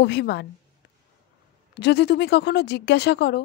অভিমান। যদি তুমি কখনো জিজ্ঞাসা করো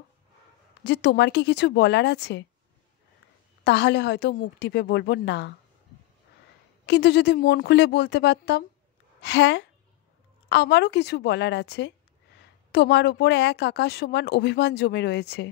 যে তোমার কি কিছু বলার আছে, তাহলে হয়তো মুখ টিপে বলবো না। কিন্তু যদি মন খুলে বলতে পারতাম, হ্যাঁ আমারও কিছু বলার আছে, তোমার ওপর এক আকাশ সমান অভিমান জমে রয়েছে,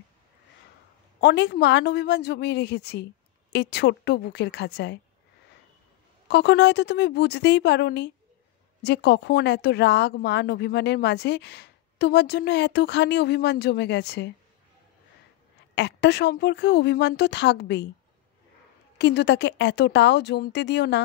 অনেক মান অভিমান জমিয়ে রেখেছি এই ছোট্ট বুকের খাঁচায়। কখন হয়তো তুমি বুঝতেই পারোনি যে কখন এত রাগ মান অভিমানের মাঝে তোমার জন্য এতখানি অভিমান জমে গেছে। একটা সম্পর্কে অভিমান তো থাকবেই, কিন্তু তাকে এতটাও জমতে দিও না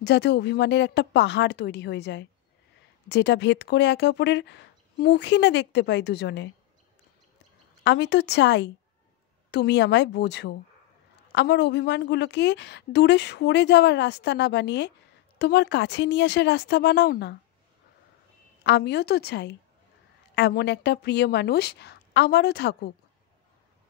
যাতে অভিমানের একটা পাহাড় তৈরি হয়ে যায়, যেটা ভেদ করে একে অপরের মুখই না দেখতে পাই দুজনে। আমি তো চাই তুমি আমায় বোঝো, আমার অভিমানগুলোকে দূরে সরে যাওয়ার রাস্তা না বানিয়ে তোমার কাছে নিয়ে আসার রাস্তা বানাও না। আমিও তো চাই এমন একটা প্রিয় মানুষ আমারও থাকুক,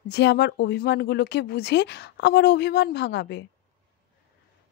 যে আমার অভিমানগুলোকে বুঝে আমার অভিমান ভাঙাবে।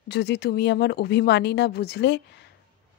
যদি তুমি আমার অভিমানই না বুঝলে,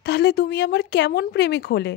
তাহলে তুমি আমার কেমন প্রেমিক হলে?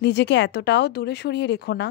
নিজেকে এতটাও দূরে সরিয়ে রেখো না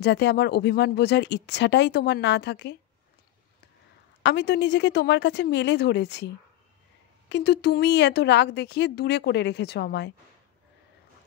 যাতে আমার অভিমান বোঝার ইচ্ছাটাই তোমার না থাকে। আমি তো নিজেকে তোমার কাছে মেলে ধরেছি, কিন্তু তুমি এত রাগ দেখিয়ে দূরে করে রেখেছো আমায়।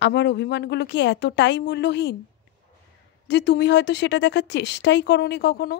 আমার অভিমানগুলো কি এতটাই মূল্যহীন যে তুমি হয়তো সেটা দেখার চেষ্টাই করোনি কখনো?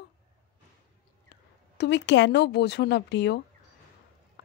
তুমি কেন বোঝো না প্রিয়?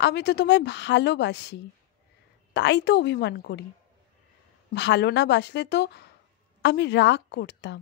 আমি তো তোমায় ভালোবাসি, তাই তো অভিমান করি। ভালো না বাসলে তো আমি রাগ করতাম।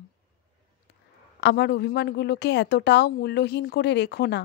আমার অভিমানগুলোকে এতটাও মূল্যহীন করে রেখো না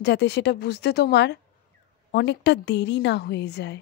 যাতে সেটা বুঝতে তোমার অনেকটা দেরি না হয়ে যায়।